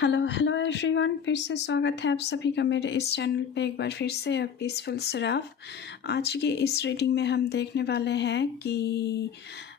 Hello everyone, फिर से स्वागत है आप सभी का मेरे इस चैनल पे एक बार फिर से पीसफुल सराफ। आज की इस रीडिंग में हम देखने वाले हैं कि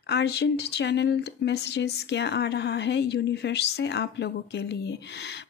अर्जेंट चैनल मैसेजेस क्या आ रहा है यूनिवर्स से आप लोगों के लिए।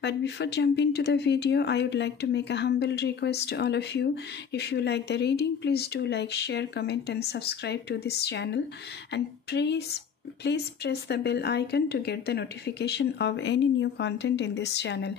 But before jumping to the video, I would like to make a humble request to all of you. If you like the reading, please do like, share, comment and subscribe to this channel, and please press the bell icon to get the notification of any new content in this channel.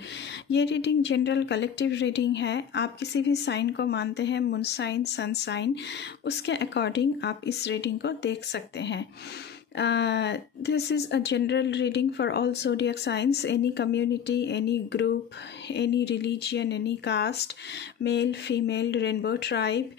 ये reading general collective reading है। आप किसी भी sign को मानते हैं, moon sign, sun sign, उसके according आप इस रीडिंग को देख सकते हैं। This is a general reading for all zodiac signs, any community, any group, any religion, any caste, male, female, rainbow tribe,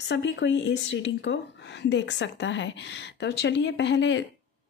सभी कोई इस रीडिंग को देख सकता है। तो चलिए पहले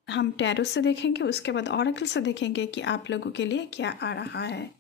हम टैरो से देखेंगे, उसके बाद ऑरेकल से देखेंगे कि आप लोगों के लिए क्या आ रहा है।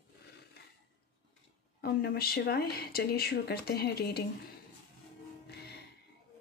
ओम नमः शिवाय। चलिए शुरू करते हैं reading.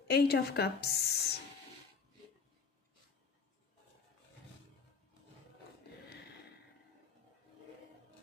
8 of Cups,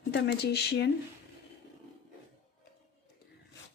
the Magician,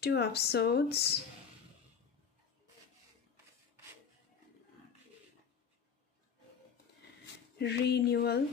2 of Swords, Renewal,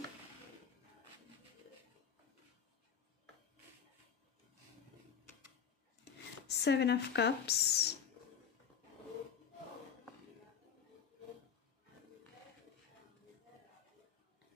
Seven of Cups,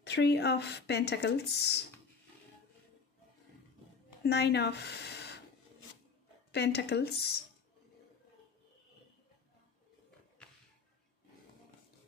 Three of Pentacles, Nine of Pentacles,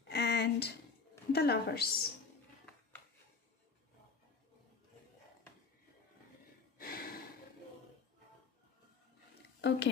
and the Lovers. Okay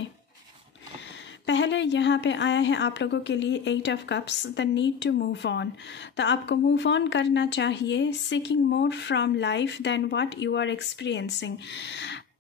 पहले यहाँ पे आया है आप लोगों के लिए 8 of Cups, the need to move on. तो आपको मूव ऑन करना चाहिए, seeking more from life than what you are experiencing.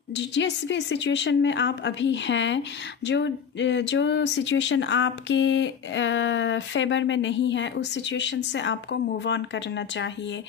जिस भी सिचुएशन में आप अभी हैं, जो सिचुएशन आपके फेवर में नहीं है, उस सिचुएशन से आपको मूव ऑन करना चाहिए।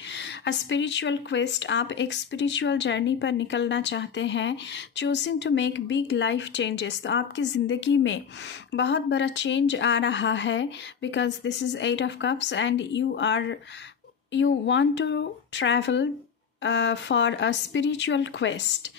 अ स्पिरिचुअल क्वेस्ट, आप एक स्पिरिचुअल जर्नी पर निकलना चाहते हैं। Choosing to make big life changes, तो आपकी ज़िंदगी में बहुत बड़ा चेंज आ रहा है, because this is 8 of Cups and you want to travel for a spiritual quest.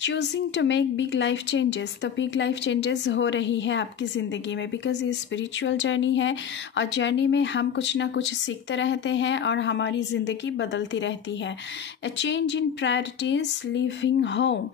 Choosing to make big life changes, तो बिग लाइफ चेंजेस हो रही है आपकी ज़िंदगी में, बिकॉज ये स्पिरिचुअल जर्नी है और जर्नी में हम कुछ ना कुछ सीखते रहते हैं और हमारी ज़िंदगी बदलती रहती है। A change in priorities, living home,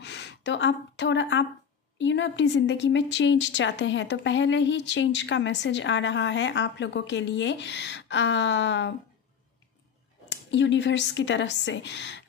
तो आप अपनी ज़िंदगी में चेंज चाहते हैं, तो पहले ही चेंज का मैसेज आ रहा है आप लोगों के लिए यूनिवर्स की तरफ से।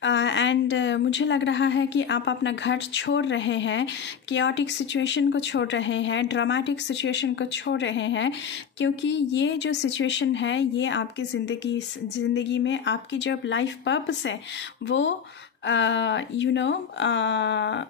एंड मुझे लग रहा है कि आप अपना घर छोड़ रहे हैं, कियोटिक सिचुएशन को छोड़ रहे हैं, ड्रामेटिक सिचुएशन को छोड़ रहे हैं, क्योंकि ये जो सिचुएशन है ये आपकी ज़िंदगी में आपकी जो लाइफ पर्पस है वो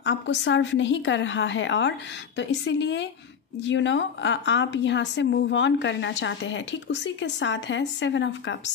आपको सर्व नहीं कर रहा है, और तो इसीलिए आप यहाँ से मूव ऑन करना चाहते हैं। ठीक उसी के साथ है 7 of Cups,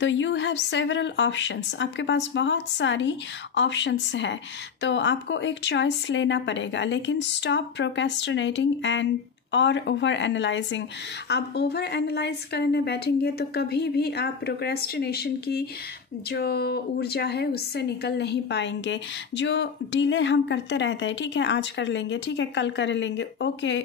तो यू हैव सेवरल ऑप्शंस, आपके पास बहुत सारी ऑप्शंस है, तो आपको एक चॉइस लेना पड़ेगा। लेकिन स्टॉप प्रोक्रेस्टिनेटिंग एंड और ओवर एनालाइजिंग। आप ओवर एनालाइज करने बैठेंगे तो कभी भी आप प्रोक्रेस्टिनेशन की जो ऊर्जा है उससे निकल नहीं पाएंगे। जो डिले हम करते रहते हैं, ठीक है आज कर लेंगे, ठीक है कल कर लेंगे, ओके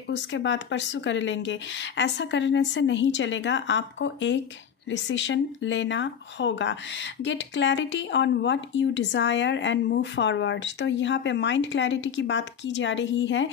उसके बाद परसों कर लेंगे, ऐसा करने से नहीं चलेगा। आपको एक डिसीजन लेना होगा। Get clarity on what you desire and move forward, तो यहाँ पे माइंड क्लैरिटी की बात की जा रही है।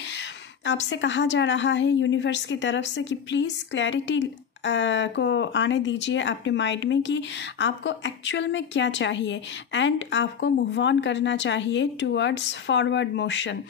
आपसे कहा जा रहा है यूनिवर्स की तरफ से कि प्लीज़ क्लैरिटी को आने दीजिए अपने माइंड में कि आपको एक्चुअल में क्या चाहिए, एंड आपको मूव ऑन करना चाहिए towards forward motion.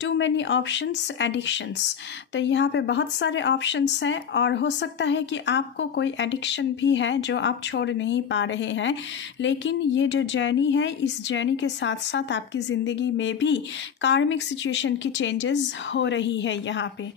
Too many options, addictions, तो यहाँ पे बहुत सारे ऑप्शंस हैं और हो सकता है कि आपको कोई एडिक्शन भी है जो आप छोड़ नहीं पा रहे हैं। लेकिन ये जो जर्नी है, इस जर्नी के साथ साथ आपकी ज़िंदगी में भी कार्मिक सिचुएशन की चेंजेस हो रही है। यहाँ पे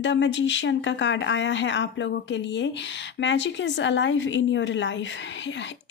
द मैजिशियन का कार्ड आया है आप लोगों के लिए। Magic is alive in your life.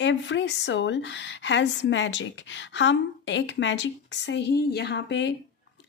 Every soul has magic. हम एक मैजिक से ही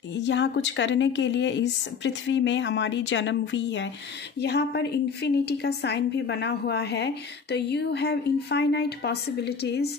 यहाँ कुछ करने के लिए इस पृथ्वी में हमारी जन्म हुई है। यहाँ पर इन्फिनिटी का साइन भी बना हुआ है। तो you have infinite possibilities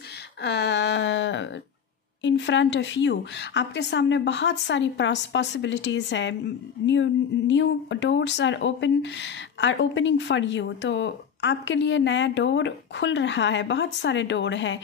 in front of you. आपके सामने बहुत सारी पॉसिबिलिटीज़ है। New doors are opening for you. तो आपके लिए नया डोर खुल रहा है, बहुत सारे डोर है।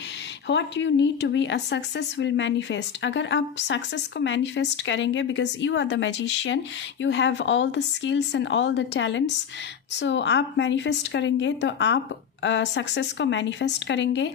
What you need to be a success will manifest. अगर आप सक्सेस को मैनिफेस्ट करेंगे, because you are the magician, you have all the skills and all the talents. So आप मैनिफेस्ट करेंगे तो आप सक्सेस को मैनिफेस्ट करेंगे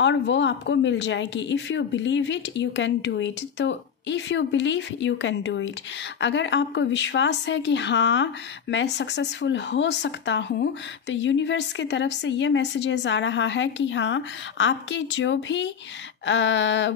और वो आपको मिल जाएगी। If you believe it you can do it. तो if you believe you can do it. अगर आपको विश्वास है कि हाँ मैं सक्सेसफुल हो सकता हूँ, तो यूनिवर्स की तरफ से ये मैसेजेस आ रहा है कि हाँ आपकी जो भी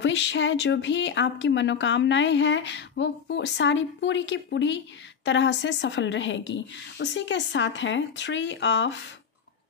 विश है, जो भी आपकी मनोकामनाएं हैं, वो सारी पूरी की पूरी तरह से सफल रहेगी। उसी के साथ है 3 of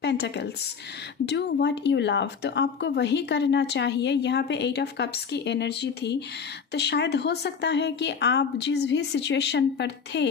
pentacles. Do what you love. तो आपको वही करना चाहिए। यहाँ पे 8 ऑफ कप्स की एनर्जी थी। तो शायद हो सकता है कि आप जिस भी सिचुएशन पर थे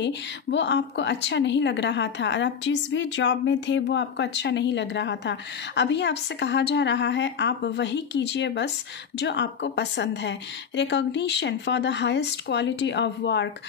वो आपको अच्छा नहीं लग रहा था, और आप जिस भी जॉब में थे वो आपको अच्छा नहीं लग रहा था। अभी आपसे कहा जा रहा है आप वही कीजिए बस जो आपको पसंद है। Recognition for the highest quality of work.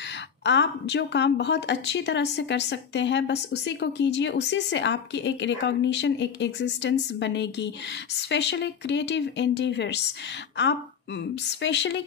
आप जो काम बहुत अच्छी तरह से कर सकते हैं बस उसी को कीजिए, उसी से आपकी एक रिकॉग्निशन, एक एग्जिस्टेंस बनेगी। Specially creative endeavours. आप स्पेशली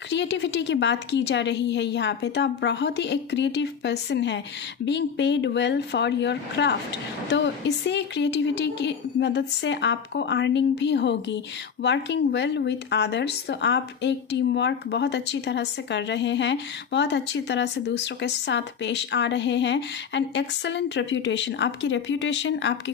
क्रिएटिविटी की बात की जा रही है यहाँ पे। तो आप बहुत ही एक क्रिएटिव पर्सन है। Being paid well for your craft. तो इसी क्रिएटिविटी की मदद से आपको अर्निंग भी होगी। Working well with others. तो आप एक टीम वर्क बहुत अच्छी तरह से कर रहे हैं, बहुत अच्छी तरह से दूसरों के साथ पेश आ रहे हैं। And excellent reputation. आपकी रेप्यूटेशन आपकी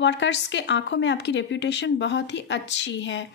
वर्कर्स के आंखों में आपकी रेप्यूटेशन बहुत ही अच्छी है।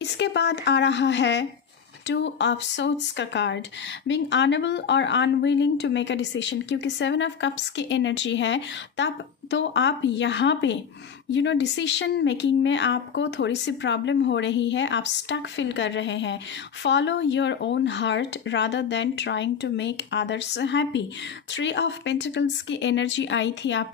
इसके बाद आ रहा है 2 ऑफ सोर्ड्स का कार्ड। बीइंग अनेबल और unwilling to make a decision. क्योंकि 7 ऑफ कप्स की एनर्जी है, तब तो आप यहाँ पे डिसीशन मेकिंग में आपको थोड़ी सी प्रॉब्लम हो रही है, आप स्टक फील कर रहे हैं। Follow your own heart rather than trying to make others happy. 3 of pentacles की एनर्जी आई थी आप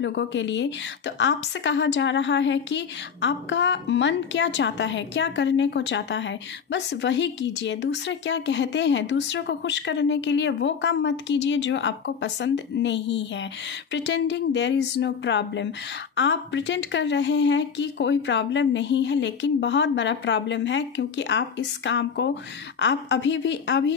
लोगों के लिए। तो आपसे कहा जा रहा है कि आपका मन क्या चाहता है, क्या करने को चाहता है, बस वही कीजिए। दूसरे क्या कहते हैं, दूसरों को खुश करने के लिए वो काम मत कीजिए जो आपको पसंद नहीं है। Pretending there is no problem. आप प्रिटेंड कर रहे हैं कि कोई प्रॉब्लम नहीं है, लेकिन बहुत बड़ा प्रॉब्लम है, क्योंकि आप इस काम को, आप अभी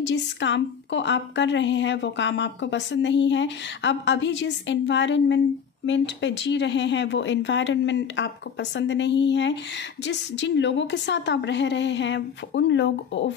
जिस काम को आप कर रहे हैं वो काम आपको पसंद नहीं है। आप अभी जिस एनवायरनमेंट पे जी रहे हैं वो एनवायरनमेंट आपको पसंद नहीं है। जिन लोगों के साथ आप रह रहे हैं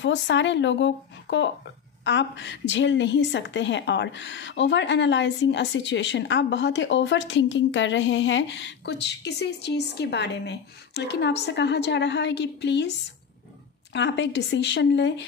वो सारे लोगों को आप झेल नहीं सकते हैं। और ओवर एनालाइजिंग अ सिचुएशन। आप बहुत ही ओवर थिंकिंग कर रहे हैं किसी चीज़ के बारे में। लेकिन आपसे कहा जा रहा है कि प्लीज़ आप एक डिसीजन लें।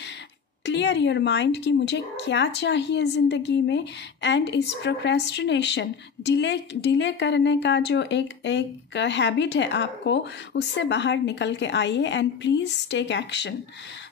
क्लियर योर माइंड कि मुझे क्या चाहिए ज़िंदगी में। एंड इस प्रोक्रेस्टिनेशन, डिले करने का जो एक हैबिट है आपको, उससे बाहर निकल के आइए एंड प्लीज़ टेक एक्शन।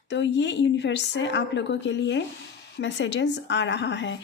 तो ये यूनिवर्स से आप लोगों के लिए मैसेजेस आ रहा है।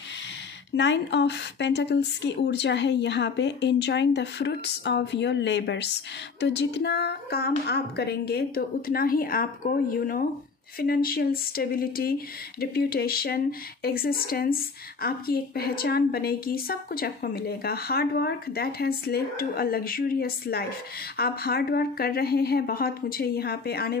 9 ऑफ पेंटिकल्स की ऊर्जा है यहाँ पे। Enjoying the fruits of your labours. तो जितना काम आप करेंगे तो उतना ही आपको फिनेंशियल स्टेबिलिटी, रेप्यूटेशन, एग्जिस्टेंस, आपकी एक पहचान बनेगी, सब कुछ आपको मिलेगा। Hard work that has led to a luxurious life. आप हार्ड वर्क कर रहे हैं बहुत। मुझे यहाँ पे आने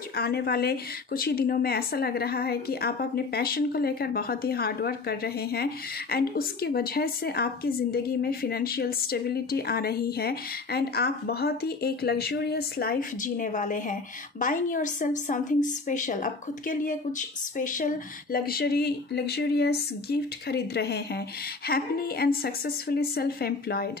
वाले कुछ ही दिनों में ऐसा लग रहा है कि आप अपने पैशन को लेकर बहुत ही हार्ड वर्क कर रहे हैं, एंड उसकी वजह से आपकी ज़िंदगी में फिनेंशियल स्टेबिलिटी आ रही है, एंड आप बहुत ही एक लग्जूरियस लाइफ जीने वाले हैं। Buying your self something special. आप खुद के लिए कुछ स्पेशल लग्जूरियस गिफ्ट खरीद रहे हैं। Happily and successfully self employed.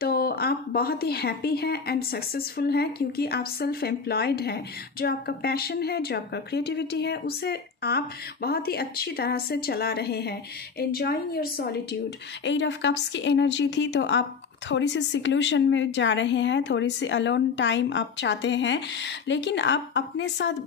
तो आप बहुत ही हैप्पी हैं एंड सक्सेसफुल हैं, क्योंकि आप सेल्फ एम्प्लॉयड हैं। जो आपका पैशन है, जो आपका क्रिएटिविटी है, उसे आप बहुत ही अच्छी तरह से चला रहे हैं। Enjoying your solitude, 8 of cups की एनर्जी थी, तो आप थोड़ी सी सिक्लूशन में जा रहे हैं, थोड़ी सी अलोन टाइम आप चाहते हैं, लेकिन आप अपने साथ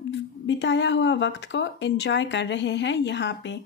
बिताया हुआ वक्त को एंजॉय कर रहे हैं यहाँ पे।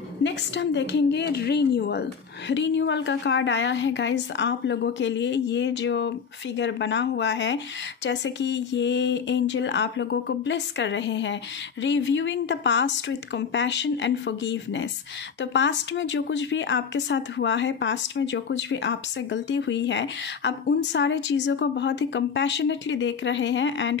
नेक्स्ट हम देखेंगे रीन्यूअल। रीन्यूअल का कार्ड आया है गाइस आप लोगों के लिए। ये जो फिगर बना हुआ है, जैसे कि ये एंजल आप लोगों को ब्लेस कर रहे हैं। Reviewing the past with compassion and forgiveness. तो पास्ट में जो कुछ भी आपके साथ हुआ है, पास्ट में जो कुछ भी आपसे गलती हुई है, आप उन सारे चीज़ों को बहुत ही कंपैशनेटली देख रहे हैं एंड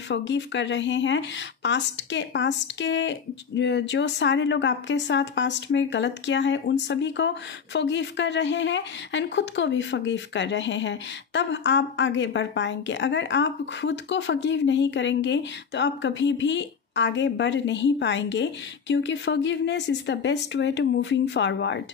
फॉरगिव कर रहे हैं। पास्ट के जो सारे लोग आपके साथ पास्ट में गलत किया है, उन सभी को फॉरगिव कर रहे हैं एंड खुद को भी फॉरगिव कर रहे हैं। तब आप आगे बढ़ पाएंगे। अगर आप खुद को फॉरगिव नहीं करेंगे तो आप कभी भी आगे बढ़ नहीं पाएंगे, क्योंकि forgiveness is the best way to moving forward.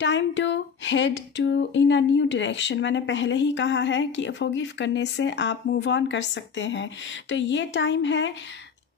Time to head to in a new direction. मैंने पहले ही कहा है कि फॉरगिव करने से आप मूव ऑन कर सकते हैं। तो ये टाइम है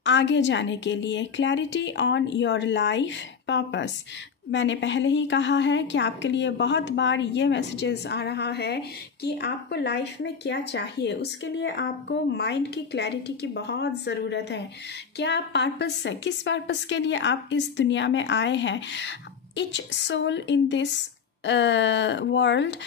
आगे जाने के लिए। Clarity on your life purpose. मैंने पहले ही कहा है कि आपके लिए बहुत बार ये मैसेजेस आ रहा है कि आपको लाइफ में क्या चाहिए, उसके लिए आपको माइंड की क्लैरिटी की बहुत ज़रूरत है। क्या पर्पस है, किस पर्पस के लिए आप इस दुनिया में आए हैं। Each soul in this world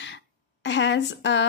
has a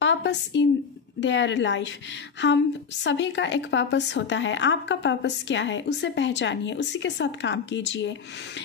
purpose in their life. हम सभी का एक पर्पस होता है। आपका पर्पस क्या है, उसे पहचानिए, उसी के साथ काम कीजिए।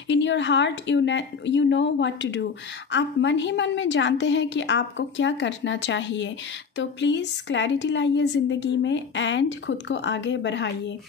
In your heart you know what to do. आप मन ही मन में जानते हैं कि आपको क्या करना चाहिए। तो प्लीज़ क्लैरिटी लाइए ज़िंदगी में एंड खुद को आगे बढ़ाइए।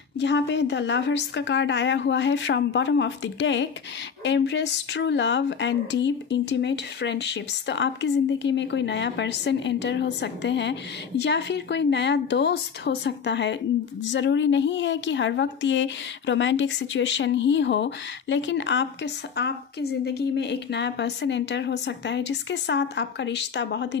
यहाँ पे द लवर्स का कार्ड आया हुआ है from bottom of the deck. Embrace true love and deep intimate friendships. तो आपकी ज़िंदगी में कोई नया पर्सन एंटर हो सकते हैं या फिर कोई नया दोस्त हो सकता है। ज़रूरी नहीं है कि हर वक्त ये रोमांटिक सिचुएशन ही हो, लेकिन आपकी ज़िंदगी में एक नया पर्सन एंटर हो सकता है जिसके साथ आपका रिश्ता बहुत ही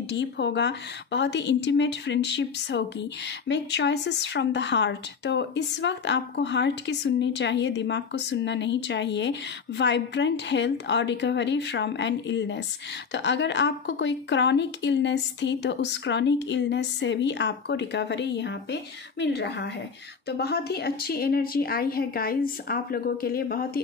डीप होगा, बहुत ही इंटीमेट फ्रेंडशिप्स होगी। Make choices from the heart. तो इस वक्त आपको हार्ट की सुननी चाहिए, दिमाग को सुनना नहीं चाहिए। वाइब्रेंट हेल्थ और रिकवरी फ्रॉम एन इलनेस। तो अगर आपको कोई क्रॉनिक इलनेस थी तो उस क्रॉनिक इलनेस से भी आपको रिकवरी यहाँ पे मिल रहा है। तो बहुत ही अच्छी एनर्जी आई है गाइज आप लोगों के लिए। बहुत ही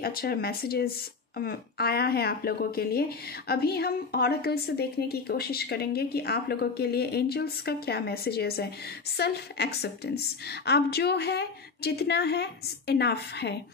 अच्छा मैसेजेस आया है आप लोगों के लिए। अभी हम ऑरेकल से देखने की कोशिश करेंगे कि आप लोगों के लिए एंजल्स का क्या मैसेजेस है। Self acceptance. आप जो है, जितना है, इनफ है।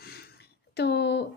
तो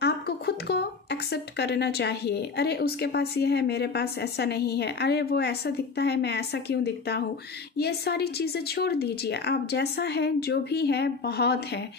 आपको खुद को एक्सेप्ट करना चाहिए। अरे उसके पास ये है, मेरे पास ऐसा नहीं है। अरे वो ऐसा दिखता है, मैं ऐसा क्यों दिखता हूँ। ये सारी चीज़ें छोड़ दीजिए। आप जैसा है, जो भी है, बहुत है,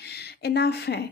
इनफ है।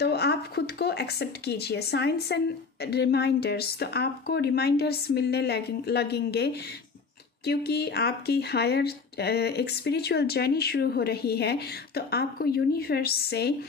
तो आप खुद को एक्सेप्ट कीजिए। Science and reminders. तो आपको रिमाइंडर्स मिलने लगेंगे, क्योंकि आपकी हायर एक स्पिरिचुअल जर्नी शुरू हो रही है। तो आपको यूनिवर्स से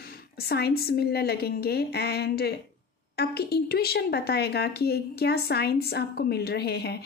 साइंस मिलने लगेंगे एंड आपकी इंट्यूशन बताएगा कि क्या साइंस आपको मिल रहे हैं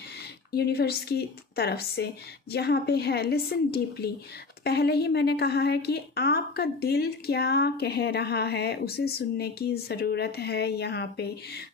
यूनिवर्स की तरफ से। यहाँ पे है लिसन डीपली। पहले ही मैंने कहा है कि आपका दिल क्या कह रहा है उसे सुनने की ज़रूरत है यहाँ पे।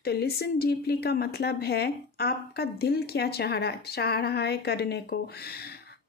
तो लिसन डीपली का मतलब है आपका दिल क्या चाह रहा है करने को।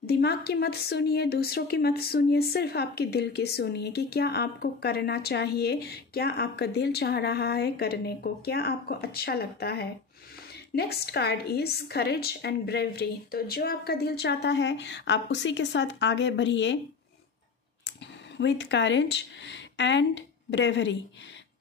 दिमाग की मत सुनिए, दूसरों की मत सुनिए, सिर्फ आपके दिल की सुनिए कि क्या आपको करना चाहिए, क्या आपका दिल चाह रहा है करने को, क्या आपको अच्छा लगता है। Next card is courage and bravery. तो जो आपका दिल चाहता है आप उसी के साथ आगे बढ़िए विथ करेज एंड ब्रेवरी।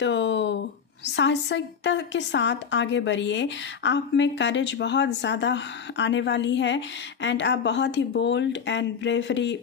तो साहसिकता के साथ आगे बढ़िए। आप में करेज बहुत ज़्यादा आने वाली है एंड आप बहुत ही बोल्ड एंड ब्रेवरी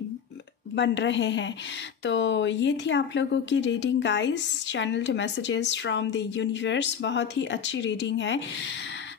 बन रहे हैं। तो ये थी आप लोगों की reading guys, channel to messages from the universe. बहुत ही अच्छी रीडिंग है।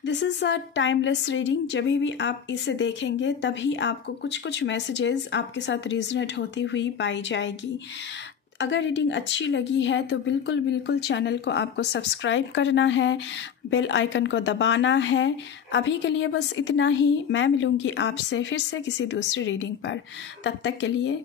This is a timeless reading. जब भी आप इसे देखेंगे तभी आपको कुछ मैसेजेस आपके साथ रिजोनेट होती हुई पाई जाएगी। अगर रीडिंग अच्छी लगी है तो बिल्कुल बिल्कुल चैनल को आपको सब्सक्राइब करना है, बेल आइकन को दबाना है। अभी के लिए बस इतना ही। मैं मिलूँगी आपसे फिर से किसी दूसरी रीडिंग पर। तब तक के लिए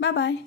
बाय बाय।